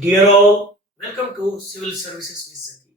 Dear all, welcome to Civil Services with Saki.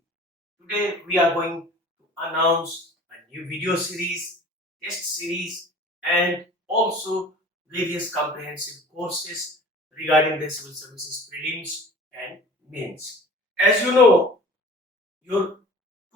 Today we are going to announce a new video series, test series, and also various comprehensive courses regarding the Civil Services prelims and mains. As you know, your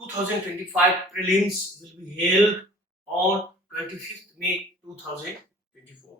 2025 prelims will be held on 25th May 2024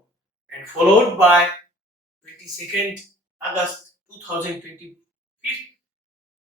and followed by 22nd August 2025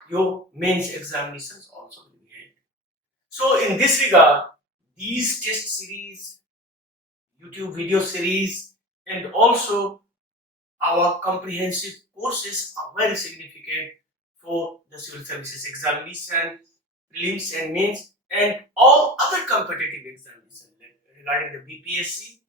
your mains examinations also will be held. So in this regard, these test series, YouTube video series, and also our comprehensive courses are very significant for the civil services examination, prelims and mains, and all other competitive examinations regarding the BPSC,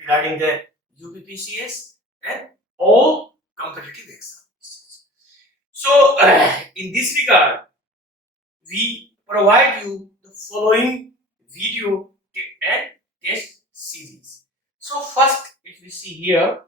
regarding the UPPCS, and all competitive examinations. So, in this regard, we provide you the following video and test series. So, first, if we see here,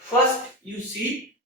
first you see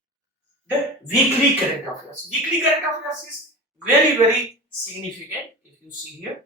the weekly current affairs. Weekly current affairs is very significant. If you see here,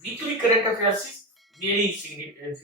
weekly current affairs is very significant.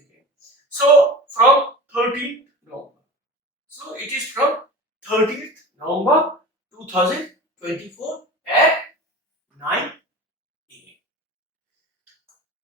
So, from 13th November. So, it is from 13th November 2024 at 9 AM.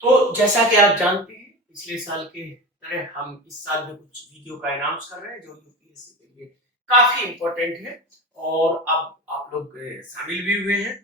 तो जैसा कि आप जानते हैं पिछले साल के तरह हम इस साल में कुछ वीडियो का अनाउंस कर रहे हैं जो यूपीएससी के लिए काफी इंपॉर्टेंट है और अब आप लोग शामिल भी हुए हैं।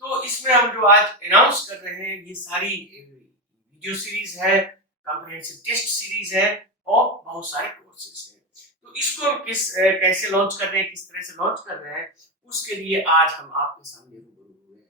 तो इसमें हम जो आज अनाउंस कर रहे हैं ये सारी वीडियो सीरीज है, कॉम्प्रिहेंसिव टेस्ट सीरीज है और बहुत सारे कोर्सेज हैं। तो इसको हम कैसे लॉन्च कर रहे हैं, किस तरह से लॉन्च कर रहे हैं, उसके लिए आज हम आपके सामने रूबरू हुए हैं।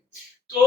तो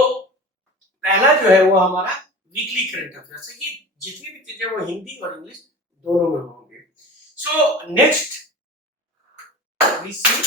पहला जो है वो हमारा वीकली करंट अफेयर्स है। ये जितनी भी चीजें वो हिंदी और इंग्लिश दोनों में होंगे। So next we see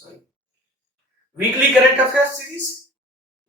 sorry weekly current affairs series,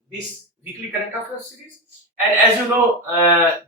this weekly current affairs series, and as you know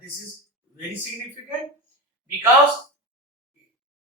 this is very significant because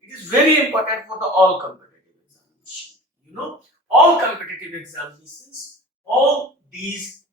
it is very important for the all competitive examination. You know, all competitive examinations, all these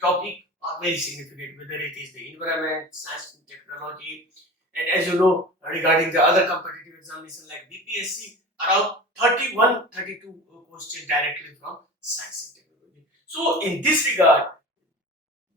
topic are very significant, whether it is the environment, science and technology, and as you know, regarding the other competitive examination like BPSC, around 32 questions directly from science and technology. So in this regard,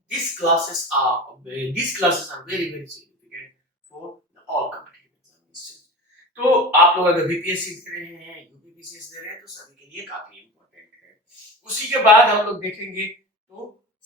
these classes are very significant for the all competitive examinations. तो आप लोग अगर BPSC दे रहे हैं, UPPCS दे रहे हैं तो सभी के लिए काफी इंपॉर्टेंट है। उसी के बाद हम लोग देखेंगे तो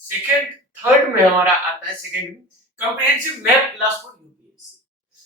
सेकंड थर्ड में हमारा आता है सेकंड में comprehensive map class for UPSC.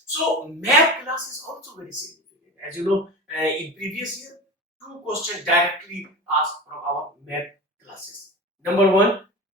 So map class is also very significant. As you know, in previous year, two questions directly asked from our map classes. Number one,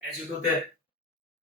as you know, the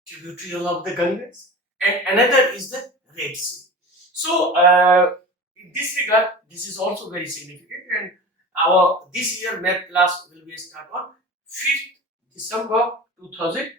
tributary of the Ganges, and another is the Red Sea. So in this regard, this is also very significant, and our this year map class will be start on 5th December 2024.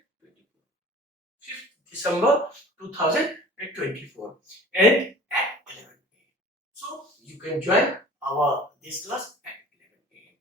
5th December 2024 and at 11 AM. So you can join our this class at 11 AM.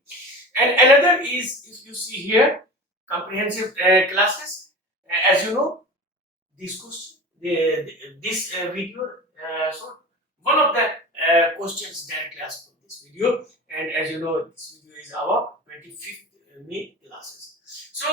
And another is, if you see here, comprehensive classes. As you know, this question, this video. So one of the questions directly asked from this video, and as you know, this video is our 25th May classes. So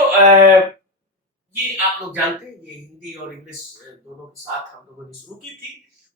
ये आप लोग जानते हैं, ये हिंदी और English दोनों के साथ हम लोगों ने शुरू की थी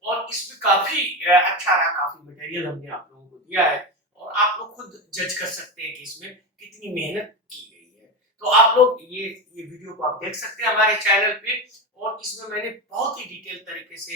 और इसमें काफी अच्छा रहा, काफी मटेरियल हमने आप लोगों को दिया है और आप लोग खुद जज कर सकते हैं कि इसमें कितनी मेहनत की गई है। तो आप लोग ये वीडियो को आप देख सकते हैं हमारे चैनल पे, और इसमें मैंने बहुत ही डिटेल तरीके से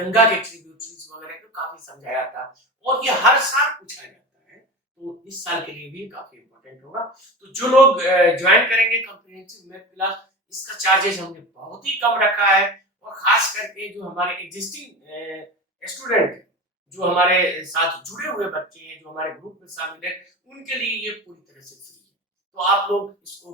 गंगा के ट्रिब्यूटरीज वगैरह को काफी समझाया था और ये हर साल पूछा जाता है, तो इस साल के लिए भी काफी इंपॉर्टेंट होगा। तो जो लोग ज्वाइन करेंगे कॉम्प्रिहेंसिव मैथ क्लास, इसका चार्जेस हमने बहुत ही कम रखा है और खास करके जो हमारे एग्जिस्टिंग स्टूडेंट जो हमारे साथ जुड़े हुए बच्चे हैं, जो हमारे ग्रुप में शामिल है, उनके लिए ये पूरी तरह से फ्री है। तो आप लोग इसको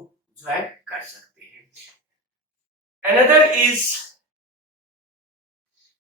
ज्वाइन कर सकते हैं। Another is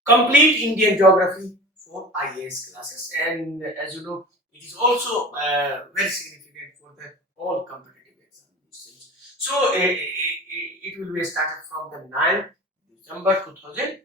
complete Indian geography for IAS classes, and as you know, it is also very significant for the all competitive examinations. So it will be started from the 9th December 2024,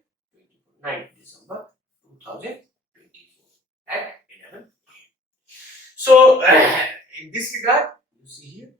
9th December 2024 at 11 a.m. So in this regard, you see here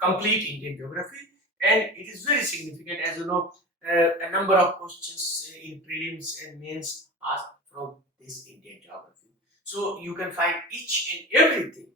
complete Indian geography, and it is very significant. As you know, a number of questions in prelims and mains asked from this Indian geography. So you can find each and everything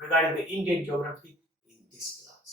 regarding the Indian geography in this class.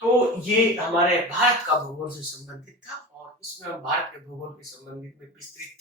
तो ये हमारे भारत का भूगोल से संबंधित था, और इसमें हम भारत के भूगोल के संबंधित में विस्तृत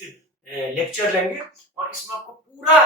लेक्चर लेंगे, और इसमें आपको पूरा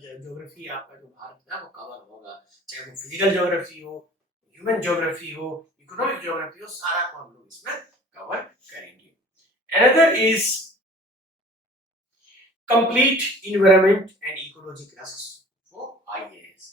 ज्योग्राफी आपका जो भारत का वो कवर होगा, चाहे वो फिजिकल ज्योग्राफी हो, ह्यूमन ज्योग्राफी हो, इकोनॉमिक ज्योग्राफी हो, सारा को हम लोग इसमें कवर करेंगे। Another is complete environment and ecology classes for IAS.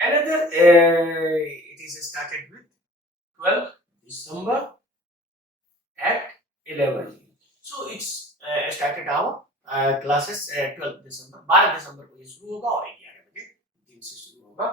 Another it is started with 12th December at 11 a.m. So it's started our classes 12th December, 12 दिसंबर को ये शुरू होगा और 11 बजे दिन से शुरू होगा।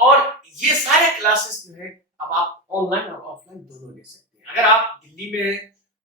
और ये सारे क्लासेस जो है अब आप ऑनलाइन और ऑफलाइन दोनों ले सकते हैं। अगर आप दिल्ली में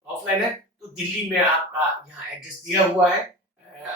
ऑफलाइन है तो दिल्ली में आपका यहाँ एड्रेस दिया हुआ है,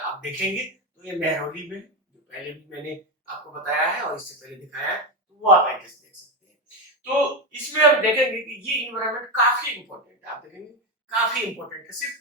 आप देखेंगे तो ये मेहरौली में, जो पहले भी मैंने आपको बताया है और इससे पहले दिखाया है, तो वो आप एड्रेस देख सकते हैं। तो इसमें हम देखेंगे कि ये इन्वायरमेंट काफी इंपॉर्टेंट है, आप देखेंगे काफी इंपॉर्टेंट है। सिर्फ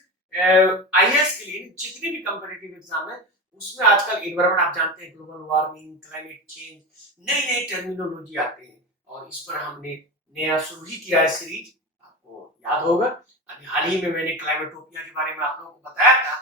आईएएस के लिए जितनी भी कंपेटिटिव एग्जाम है उसमें आजकल इन्वायरमेंट आप जानते हैं, ग्लोबल वार्मिंग, क्लाइमेट चेंज, नई नई टर्मिनोलॉजी आते हैं, और इस पर हमने नया शुरू ही किया है सीरीज, आपको याद होगा। अभी हाल ही में मैंने क्लाइमेटोपिया के बारे में आप लोगों को बताया था,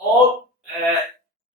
और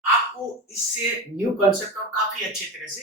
आपको इससे न्यू कांसेप्ट और काफी अच्छे तरह से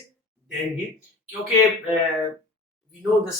देंगे, क्योंकि we know the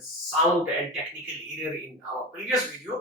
sound and technical error in our previous video,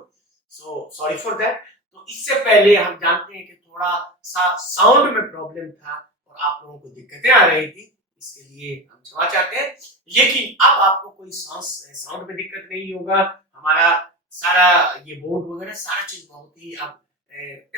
so sorry for that। तो इससे पहले हम जानते हैं कि थोड़ा सा साउंड में प्रॉब्लम था और आप लोगों को दिक्कतें आ रही थी, इसके लिए हम क्षमा चाहते हैं। लेकिन अब आपको कोई साउंड में दिक्कत नहीं होगा, हमारा सारा ये बोर्ड वगैरह सारा चीज बहुत ही अब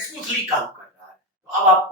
स्मूथली काम कर रहा है। तो अब आप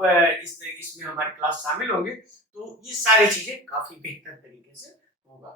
इसमें हमारी क्लास शामिल होंगे तो ये सारी चीजें काफी बेहतर तरीके से होगा।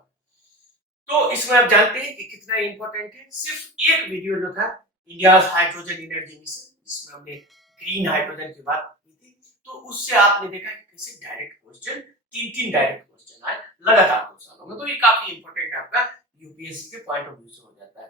तो इसमें आप जानते हैं कि कितना इंपॉर्टेंट है। सिर्फ एक वीडियो जो था इंडिया हाइड्रोजन एनर्जी मिशन, जिसमें हमने ग्रीन हाइड्रोजन की बात की थी, तो उससे आपने देखा कि कैसे डायरेक्ट क्वेश्चन, तीन डायरेक्ट क्वेश्चन आए लगातार 2 सालों में। तो ये काफी इंपॉर्टेंट आपका यूपीएससी के पॉइंट ऑफ व्यू से हो जाता है।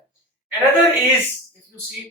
Another is if you see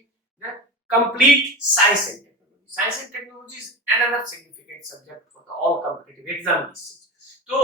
the complete science and technology. Science and technology is another significant subject for the all competitive examinations. तो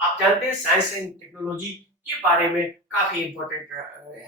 आप जानते हैं साइंस एंड टेक्नोलॉजी के बारे में काफी इंपॉर्टेंट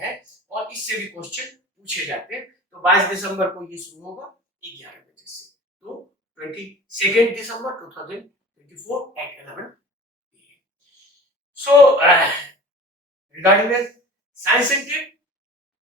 है, और इससे भी क्वेश्चन पूछे जाते हैं। तो 22 दिसंबर को ये शुरू होगा 11 बजे से, तो 22 दिसंबर 2024 at 11 p.m. So regarding the science and tech,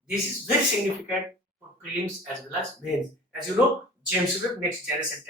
this is very significant for prelims as well as mains. As you know, James Webb Next Generation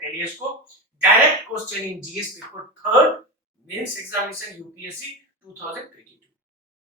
Telescope, direct question in GS paper 3rd mains examination UPSC 2022,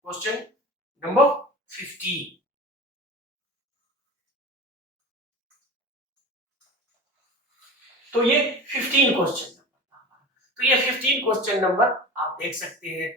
question number 15। तो ये 15 question number, तो ये 15 question number आप देख सकते हैं,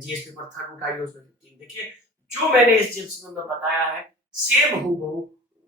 GS paper 3rd उठाइए, उसमें 15 देखिए जो मैंने इस जिप्स में बताया है सेम हूबहू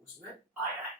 उसमें आया है।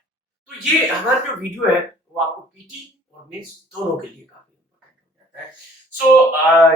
तो ये हमारा जो वीडियो है वो आपको पीटी और मेंस दोनों के लिए काफी इंपॉर्टेंट हो जाता है। So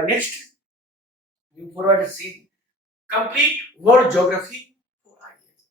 next move forward to see complete world geography for IAS.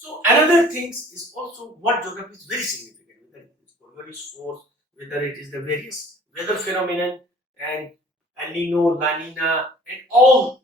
So another things is also world geography is very significant, whether it is Coriolis force, whether it is the various weather phenomenon and El Nino, La Nina, and all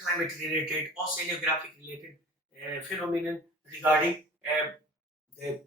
climate related, oceanographic related phenomenon regarding the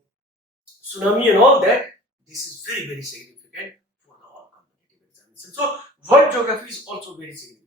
tsunami and all that. This is very significant for the all competitive examinations. So world geography is also very significant.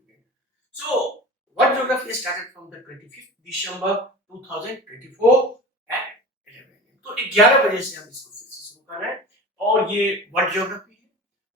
So world geography started from the 25th December 2024 at 11 am। तो 11 बजे से हम इसको फिर से शुरू कर रहे हैं, और ये वर्ल्ड ज्योग्राफी है,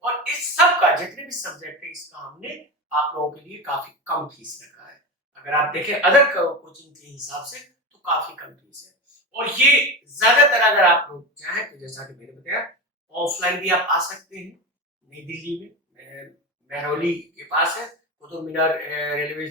और इस सबका जितने भी सब्जेक्ट है इसका हमने आप लोगों के लिए काफी कम फीस रखा है। अगर आप देखें अदर कोचिंग के हिसाब से तो काफी कम फीस है। और ये ज्यादातर अगर आप लोग चाहें तो जैसा कि मैंने बताया ऑफलाइन भी आप आ सकते हैं। नई दिल्ली में महरौली के पास है, कुतुब मीनार रेलवे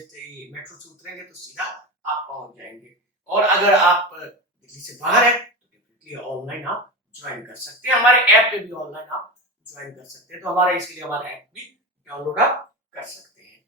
मेट्रो से उतरेंगे तो सीधा आप पहुंच जाएंगे। और अगर आप दिल्ली से बाहर है तो डेफिनेटली ऑनलाइन आप ज्वाइन कर सकते हैं। हमारे ऐप पे भी ऑनलाइन आप ज्वाइन कर सकते हैं, तो हमारा इसलिए हमारा ऐप भी डाउनलोड आप कर सकते हैं।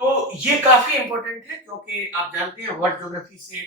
तो ये काफी इंपॉर्टेंट है क्योंकि आप जानते हैं वर्ल्ड ज्योग्राफी से,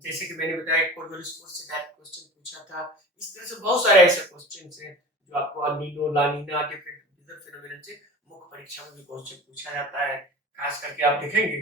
जैसे कि मैंने बताया कोरियोलिस कोर्स से डायरेक्ट क्वेश्चन पूछा था, इस तरह से बहुत सारे ऐसे क्वेश्चंस हैं जो आपको El Nino La Nina different weather phenomenon से मुख्य परीक्षा में भी क्वेश्चन पूछा जाता है। खास करके आप देखेंगे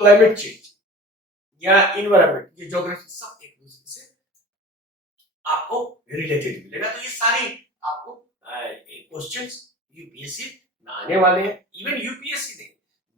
क्लाइमेट चेंज या इन्वायरमेंट, ये ज्योग्राफी सब एक दूसरे से आपको रिलेटेड मिलेगा। तो ये सारी आपको क्वेश्चंस यूपीएससी में आने वाले हैं। इवन यूपीएससी नहीं,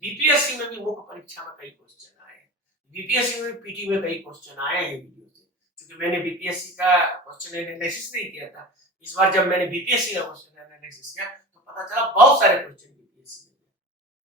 बीपीएससी में भी मुख्य परीक्षा में कई क्वेश्चन आए हैं। बीपीएससी में पीटी में कई क्वेश्चन आए हैं वीडियो से, क्योंकि मैंने बीपीएससी का क्वेश्चन एनालिसिस नहीं किया था। इस बार जब मैंने बीपीएससी का क्वेश्चन एनालिसिस किया तो पता चला बहुत सारे क्वेश्चन बीपीएससी में।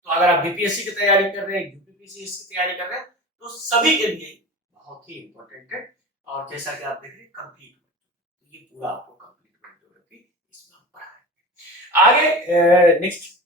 तो अगर आप बीपीएससी की तैयारी कर रहे हैं, यूपीपीसी की तैयारी कर रहे हैं, तो सभी के लिए बहुत ही इंपॉर्टेंट है। और जैसा कि आप देख रहे हैं कंप्लीट, ये पूरा आपको कंप्लीट वर्ल्ड ज्योग्राफी इसमें हम पढ़ाएंगे। आगे next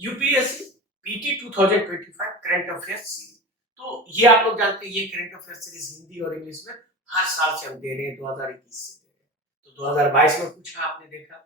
UPSC PT 2025 current affairs series. तो ये आप लोग जानते हैं ये करंट अफेयर्स सीरीज हिंदी और इंग्लिश में हर साल से हम दे रहे हैं, 2021 से दे रहे हैं। तो 2022 में पूछा आपने देखा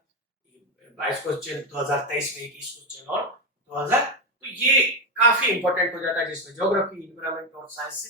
22 क्वेश्चन, 2023 में 21 क्वेश्चन और 2000, तो ये काफी इंपॉर्टेंट हो जाता है जिसमें ज्योग्राफी, एनवायरनमेंट और साइंस से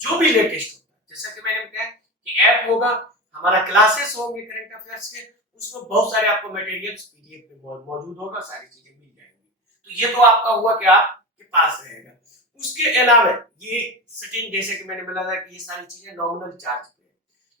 जो भी लेटेस्ट होता है। जैसा कि मैंने बताया कि ऐप होगा, हमारा क्लासेस होंगे करंट अफेयर्स के, उसमें बहुत सारे आपको मटेरियल्स पीडीएफ में मौजूद होगा, सारी चीजें मिल जाएंगी। तो ये तो आपका हुआ कि आपके पास रहेगा। उसके अलावा ये सेटिंग, जैसे कि मैंने बोला था कि ये सारी चीजें नॉमिनल चार्ज पे है,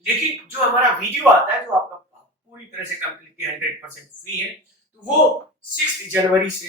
लेकिन जो हमारा वीडियो आता है जो आपका पूरी तरह से कंप्लीटली 100% फ्री है, तो वो 6 जनवरी से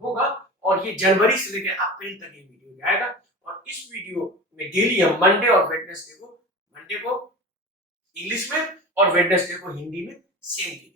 होगा और ये जनवरी से लेकर अप्रैल तक ये वीडियो जाएगा। और इस वीडियो में डेली हम मंडे और मंडे को इंग्लिश में और वेडनेसडे को हिंदी में सेम वीडियो।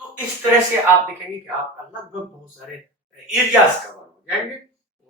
तो इस तरह से आप देखेंगे कि आपका लगभग बहुत सारे एरियाज कवर हो जाएंगे।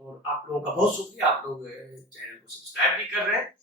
और आप लोगों का बहुत शुक्रिया, आप लोग चैनल को सब्सक्राइब भी कर रहे हैं,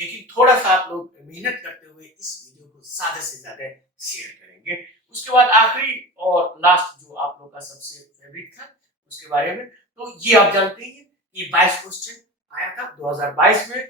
लेकिन थोड़ा सा आप लोग मेहनत करते हुए इस वीडियो को ज्यादा से ज्यादा शेयर करेंगे। उसके बाद आखिरी और लास्ट जो आप लोग का सबसे फेवरेट था उसके बारे में, तो ये आप जानते हैं ये 22 क्वेश्चन आया था 2022 में,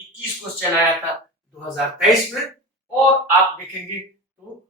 21 क्वेश्चन आया था 2023 में, और आप देखेंगे तो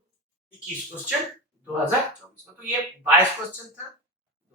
21 क्वेश्चन 2024 में। तो ये 22 क्वेश्चन था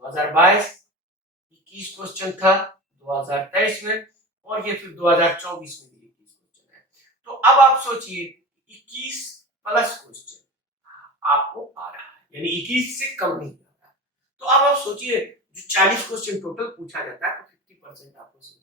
2022, 21 क्वेश्चन था 2023 में, और ये फिर 2024 में भी 21 क्वेश्चन है। तो अब आप सोचिए 21 प्लस क्वेश्चन आपको आ रहा है, यानी 21 से कम नहीं आ रहा। तो अब आप सोचिए जो 40 क्वेश्चन टोटल पूछा जाता है तो 50% आपको से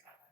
आ रहा है।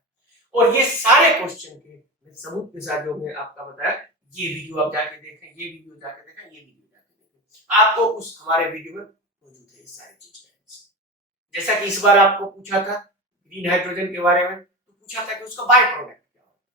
और ये सारे क्वेश्चन के सबूत के साथ जो मैं आपका बताया, ये वीडियो आप जाके देखें, ये वीडियो जाके देखें, ये वीडियो जाके देखें, आपको उस हमारे वीडियो में मौजूद है सारी चीज। जैसा कि इस बार आपको पूछा था ग्रीन हाइड्रोजन के बारे में, तो पूछा था कि उसका बाय प्रोडक्ट क्या होता है,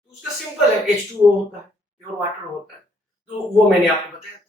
तो उसका सिंपल है H2O होता है, प्योर वाटर होता है। तो वो मैंने आपको बताया था,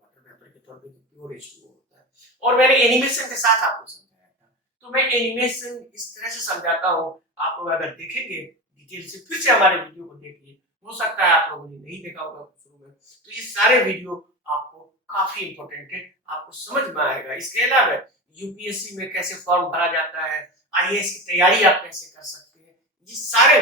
वाटर वेपर के तौर पे प्योर H2O होता है, और मैंने एनिमेशन के साथ आपको समझाया था। तो मैं एनिमेशन इस तरह से समझाता हूँ, आप लोग अगर देखेंगे डिटेल से, फिर से हमारे वीडियो को देखिए, हो सकता है आप लोगों ने नहीं देखा होगा शुरू में, तो ये सारे वीडियो आपको काफी इंपॉर्टेंट है, आपको समझ में आएगा। इसके अलावा यूपीएससी में कैसे फॉर्म भरा जाता है, आईएएस की तैयारी आप कैसे कर सकते हैं, ये सारे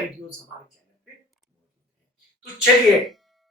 वीडियोस हमारे चैनल पे मौजूद हैं। तो चलिए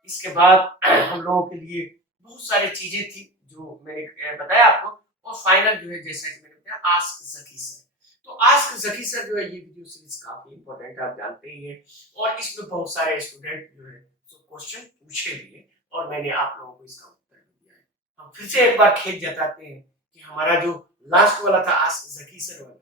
इसके बाद हम लोगों के लिए बहुत सारी चीजें थी जो मैंने बताया आपको, और फाइनल जो है जैसा कि मैंने बताया आस्क जकी सर। तो आस्क जकी सर जो है ये वीडियो सीरीज काफी इंपॉर्टेंट आप जानते ही हैं, और इसमें बहुत सारे स्टूडेंट जो है क्वेश्चन पूछे भी है, और मैंने आप लोगों को इसका उत्तर दिया है। हम फिर से एक बार खेद जताते हैं कि हमारा जो लास्ट वाला था आस्क जकी सर वाला,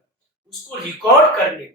उसको रिकॉर्ड करने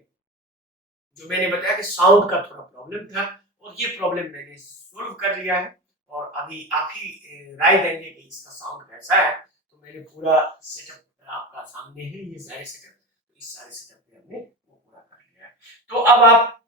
जो मैंने बताया कि साउंड का थोड़ा प्रॉब्लम था, और ये प्रॉब्लम मैंने सोल्व कर लिया है। और अभी आप ही राय देंगे कि इसका साउंड कैसा है। तो मैंने पूरा सेटअप आपका सामने है, ये सारे सेटअप, तो इस सारे सेटअप पे हमने वो पूरा कर लिया है। तो अब आप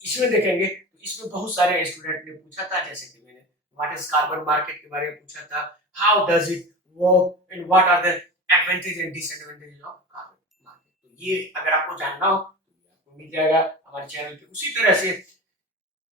इसमें देखेंगे तो इसमें बहुत सारे स्टूडेंट ने पूछा था, जैसे कि मैंने व्हाट इज कार्बन मार्केट के बारे में पूछा था, how does it work and what are the advantage and disadvantage of carbon market. तो ये अगर आपको जानना हो तो ये आपको मिल जाएगा हमारे चैनल पे। उसी तरह से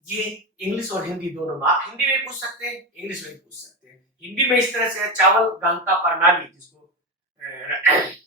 ये इंग्लिश और हिंदी दोनों में, आप हिंदी में पूछ सकते हैं, इंग्लिश में भी पूछ सकते हैं। हिंदी में इस तरह से है, चावल गहनता प्रणाली, जिसको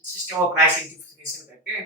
सिस्टम ऑफ राइस आइडेंटिफिकेशन कहते हैं,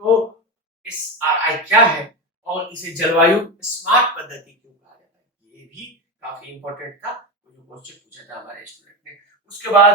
तो SRI क्या है और इसे जलवायु स्मार्ट पद्धति क्यों कहा जाता है, ये भी काफी इंपॉर्टेंट था, जो क्वेश्चन पूछा था हमारे स्टूडेंट ने। उसके बाद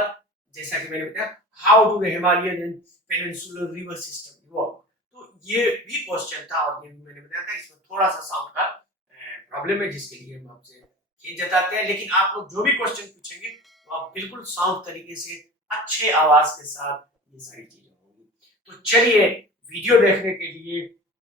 जैसा कि मैंने बताया, how do Himalayan and peninsular river system evolve, तो ये भी क्वेश्चन था और ये भी मैंने बताया था। इसमें थोड़ा सा साउंड का प्रॉब्लम है, जिसके लिए हम आपसे खेद जताते हैं, लेकिन आप लोग जो भी क्वेश्चन पूछेंगे तो आप बिल्कुल साउंड तरीके से अच्छे आवाज के साथ ये सारी चीजें होंगी। तो चलिए, वीडियो देखने के लिए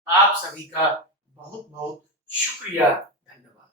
आप सभी का बहुत बहुत शुक्रिया, धन्यवाद।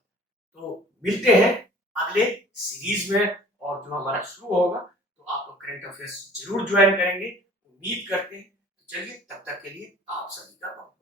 तो मिलते हैं अगले सीरीज में, और जो हमारा शुरू होगा तो आप लोग करंट अफेयर्स जरूर ज्वाइन करेंगे, उम्मीद करते हैं। तो चलिए, तब तक के लिए आप सभी का बहुत